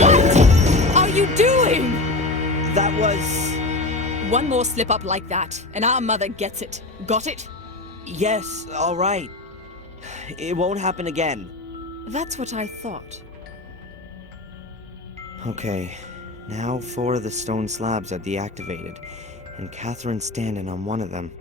What are you doing? That was... One more slip up like that, and our mother gets it. Got it? Yes, all right. It won't happen again. That's what I thought. Okay, now 4 of the stone slabs are deactivated, and Catherine's standing on one of them.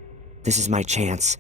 This is my chance.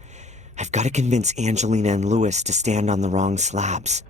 I've got to convince Angelina and Lewis to stand on the wrong slabs.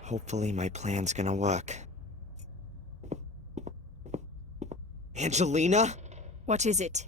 Hopefully my plan's gonna work. Angelina? What is it?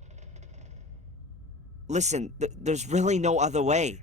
Listen, there's really no other way.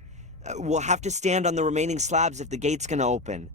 We'll have to stand on the remaining slabs if the gate's gonna open.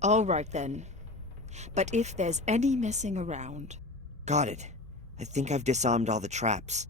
All right, then. But if there's any messing around... Got it. I think I've disarmed all the traps.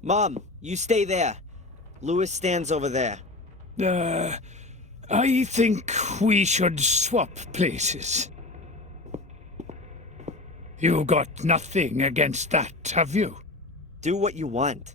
Mom, you stay there. Lewis stands over there. I think we should swap places. You got nothing against that, have you? Do what you want.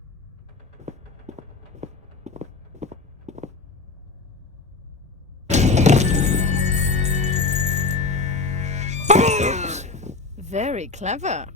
Very clever.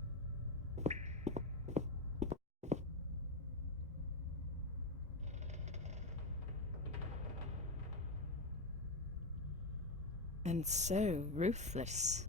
And so ruthless.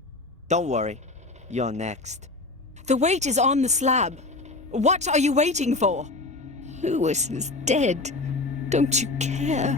Don't worry. You're next. The weight is on the slab. What are you waiting for? Lewis is dead. Don't you care?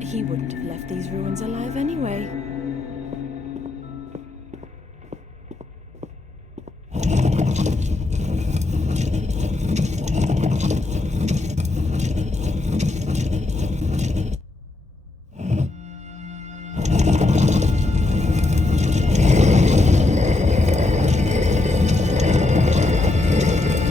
He wouldn't have left these ruins alive anyway.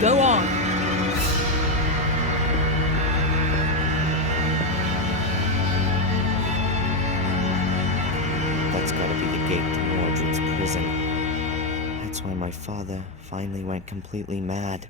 Go on. That's gotta be the gate to Mordred's prison. That's why my father finally went completely mad.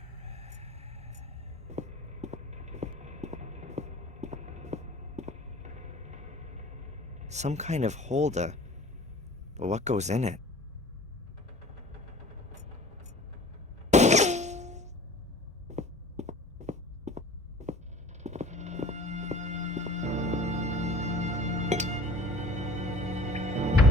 Some kind of holder. But what goes in it?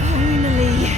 Finally.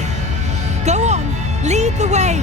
Go on, lead the way.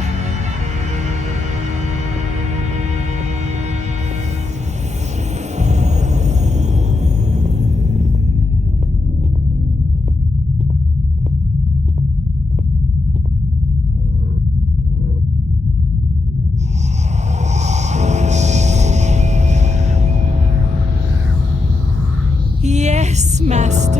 Yes, Master.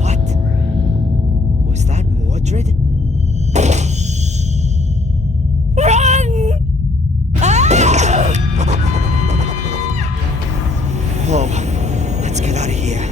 What? Was that Mordred? Run! Whoa. Let's get out of here.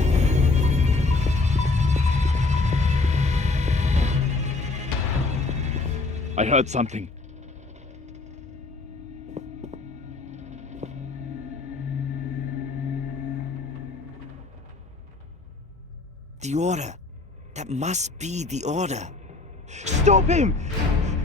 I heard something. The Order. That must be the Order. Stop him!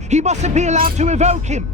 He mustn't be allowed to evoke him!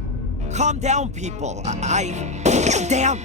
Calm down, people. Damn!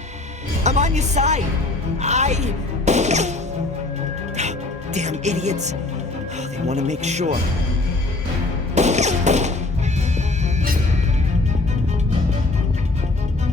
I'm on your side. Damn idiots. They want to make sure.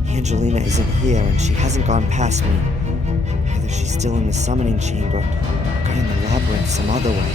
Angelina isn't here, and she hasn't gone past me. Either she's still in the summoning chamber, or got in the labyrinth some other way.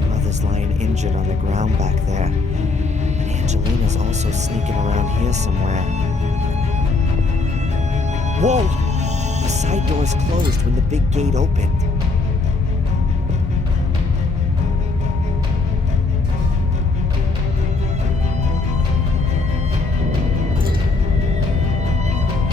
My mother's lying injured on the ground back there, and Angelina's also sneaking around here somewhere. Whoa! The side doors closed when the big gate opened.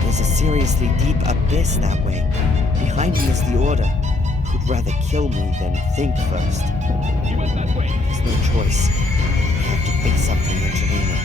There's a seriously deep abyss that way. Behind me is the Order, who'd rather kill me than think first. He was that way. There's no choice. I have to face up to Angelina.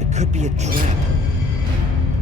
It could be a trap.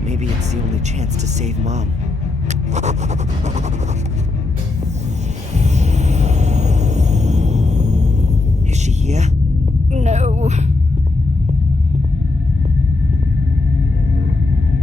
Maybe it's the only chance to save Mom. Is she here? No.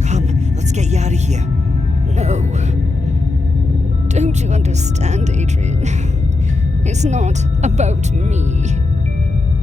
Come, let's get you out of here. No. Don't you understand, Adrian? It's not about me.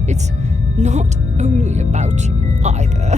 It's not only about you either.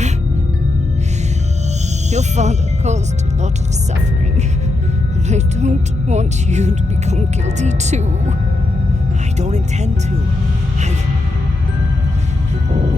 Your father caused a lot of suffering, and I don't want you to become guilty too. I don't intend to.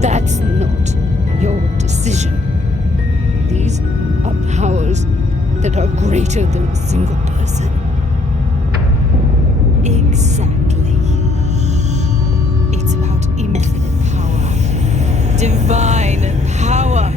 That's not your decision. These are powers that are greater than a single person. Exactly. It's about infinite power. Divine power.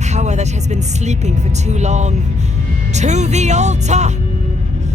Power that has been sleeping for too long. To the altar!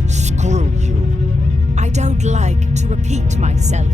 Screw you. I don't like to repeat myself.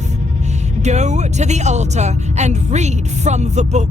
Go to the altar and read from the book.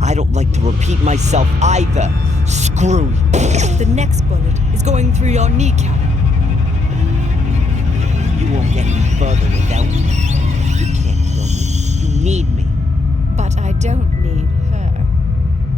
I don't like to repeat myself either. Screw you. The next bullet is going through your kneecap. You won't get me. further without me. You can't kill me. You need me. But I don't need her.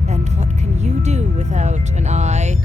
And what can you do without an eye,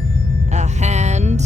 a hand?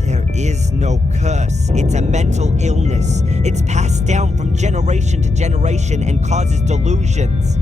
There is no curse. It's a mental illness. It's passed down from generation to generation and causes delusions.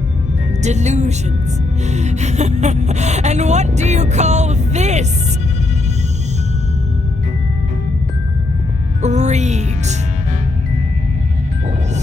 Delusions. And what do you call this? Read.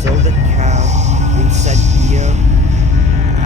So the cow said here,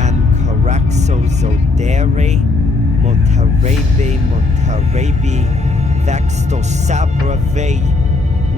am caraxo zodere, motarebe, vaxto sabra ve,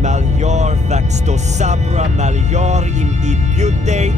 malior vaxto sabra malior im ibute,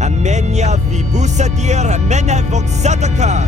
amenia vibusadir, amena voxataka.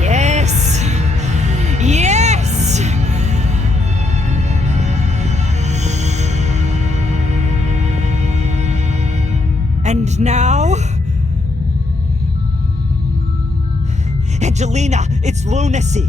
Yes! Yes! And now? Angelina, it's lunacy!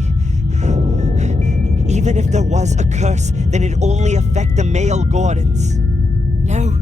Even if there was a curse, then it'd only affect the male Gordons. No.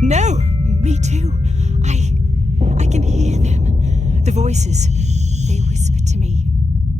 No! Me too. I can hear them. The voices. They whisper to me.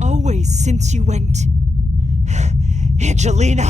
Always since you went. Angelina,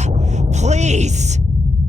please!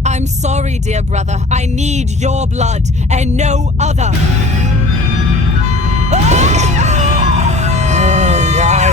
I'm sorry, dear brother. I need your blood and no other.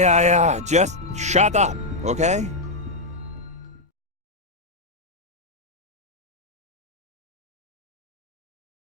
Yeah. Just shut up, okay?